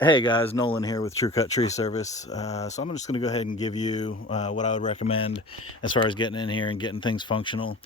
Hey guys, Nolan here with True Cut Tree Service. So I'm just going to go ahead and give you what I would recommend as far as getting in here and getting things functional.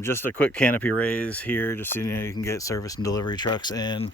Just a quick canopy raise here, just so you can get service and delivery trucks in.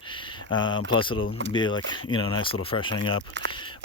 Plus it'll be like, a nice little freshening up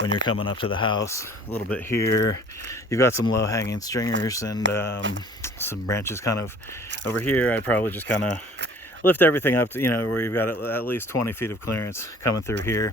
when you're coming up to the house. A little bit here. You've got some low hanging stringers and some branches kind of over here. I'd probably just kind of lift everything up to, where you've got at least 20 feet of clearance coming through here.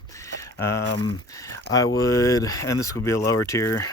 I would, and this would be a lower tier,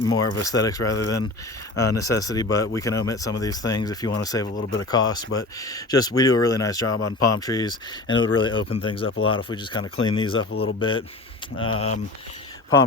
more of aesthetics rather than necessity, but we can omit some of these things if you want to save a little bit of cost. But just, we do a really nice job on palm trees, and it would really open things up a lot if we just kind of clean these up a little bit. Palm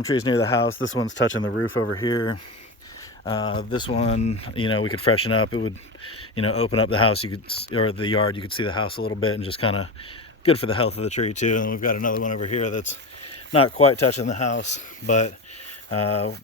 trees near the house, this one's touching the roof over here. This one, we could freshen up. It would, open up the house, or the yard, you could see the house a little bit, and just kind of good for the health of the tree too. And then we've got another one over here that's not quite touching the house, but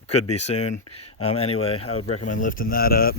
could be soon. Anyway, I would recommend lifting that up.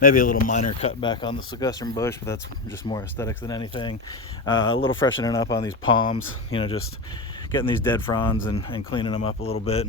Maybe a little minor cut back on the ligustrum bush, but that's just more aesthetics than anything. A little freshening up on these palms, just getting these dead fronds and cleaning them up a little bit.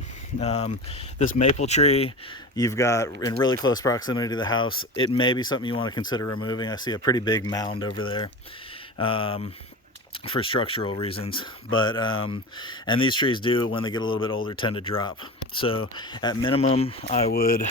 This maple tree you've got in really close proximity to the house. It may be something you want to consider removing. I see a pretty big mound over there. For structural reasons, but and these trees do, when they get a little bit older, tend to drop. So at minimum I would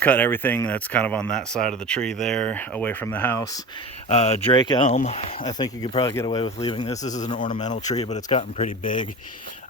cut everything that's kind of on that side of the tree there away from the house. Drake elm, I think you could probably get away with leaving this. This is an ornamental tree, but it's gotten pretty big.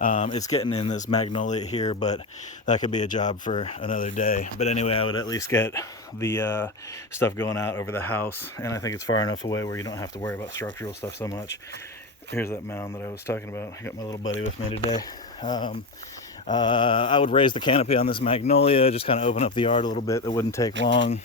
It's getting in this magnolia here, but that could be a job for another day. But anyway, I would at least get the stuff going out over the house, and I think it's far enough away where you don't have to worry about structural stuff so much. Here's that mound that I was talking about. I got my little buddy with me today. I would raise the canopy on this magnolia, just kind of open up the yard a little bit. It wouldn't take long.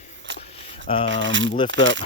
Lift up,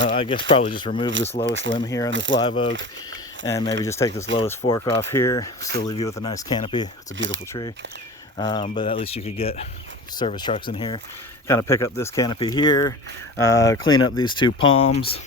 I guess probably just remove this lowest limb here on this live oak, and maybe just take this lowest fork off here. Still leave you with a nice canopy. It's a beautiful tree, but at least you could get service trucks in here. Kind of pick up this canopy here, clean up these two palms.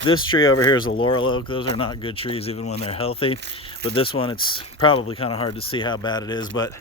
This tree over here is a laurel oak. Those are not good trees even when they're healthy, but this one, it's probably kind of hard to see how bad it is, but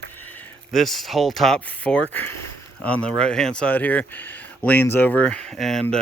this whole top fork on the right hand side here leans over and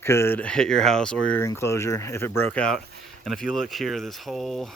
could hit your house or your enclosure if it broke out. And if you look here, this whole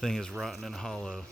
thing is rotten and hollow.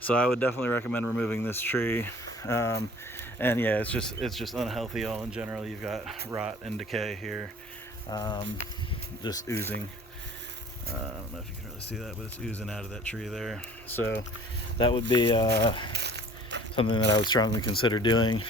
So I would definitely recommend removing this tree. And yeah, it's just unhealthy all in general. You've got rot and decay here, just oozing. I don't know if you can really see that, but it's oozing out of that tree there. So that would be something that I would strongly consider doing.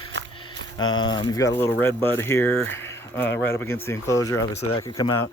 You've got a little red bud here, right up against the enclosure. Obviously that could come out.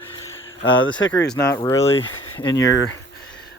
This hickory is not really in your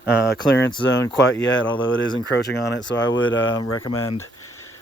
clearance zone quite yet, although it is encroaching on it. So I would recommend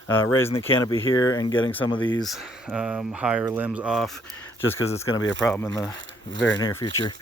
raising the canopy here and getting some of these higher limbs off, just because it's going to be a problem in the very near future.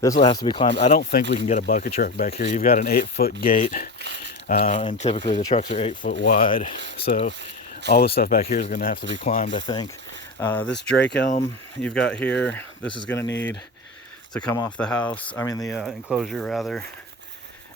This will have to be climbed. I don't think we can get a bucket truck back here. You've got an 8-foot gate, and typically the trucks are 8 foot wide, so all the stuff back here is going to have to be climbed, I think. This Drake elm you've got here, this is going to need to come off the house, the enclosure rather.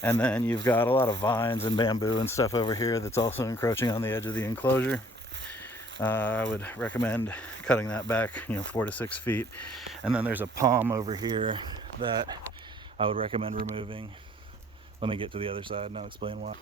And then you've got a lot of vines and bamboo and stuff over here that's also encroaching on the edge of the enclosure. I would recommend cutting that back, 4 to 6 feet. And then there's a palm over here that I would recommend removing. Let me get to the other side and I'll explain why.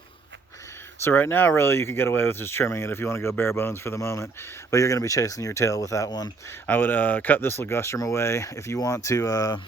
So right now, really, you could get away with just trimming it if you want to go bare bones for the moment, but you're going to be chasing your tail with that one. I would cut this ligustrum away if you want to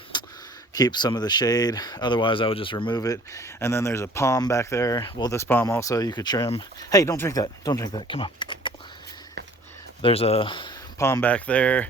keep some of the shade. Otherwise, I would just remove it. And then there's a palm back there. Well, this palm also you could trim. Hey, don't drink that. Don't drink that. Come on. There's a palm back there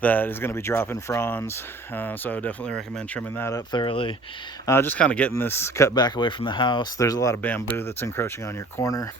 that is going to be dropping fronds, so I would definitely recommend trimming that up thoroughly. Just kind of getting this cut back away from the house. There's a lot of bamboo that's encroaching on your corner.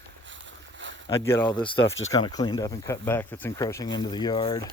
I'd get all this stuff just kind of cleaned up and cut back that's encroaching into the yard.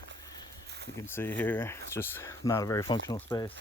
You can see here, it's just not a very functional space.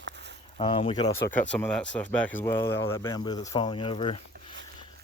We could also cut some of that stuff back as well, all that bamboo that's falling over.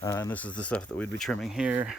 And this is the stuff that we'd be trimming here.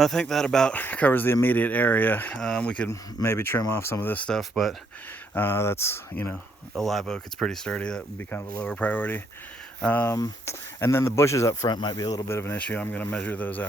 I think that about covers the immediate area. We could maybe trim off some of this stuff, but that's, you know, a live oak. It's pretty sturdy. That would be kind of a lower priority. And then the bushes up front might be a little bit of an issue. I'm going to measure those out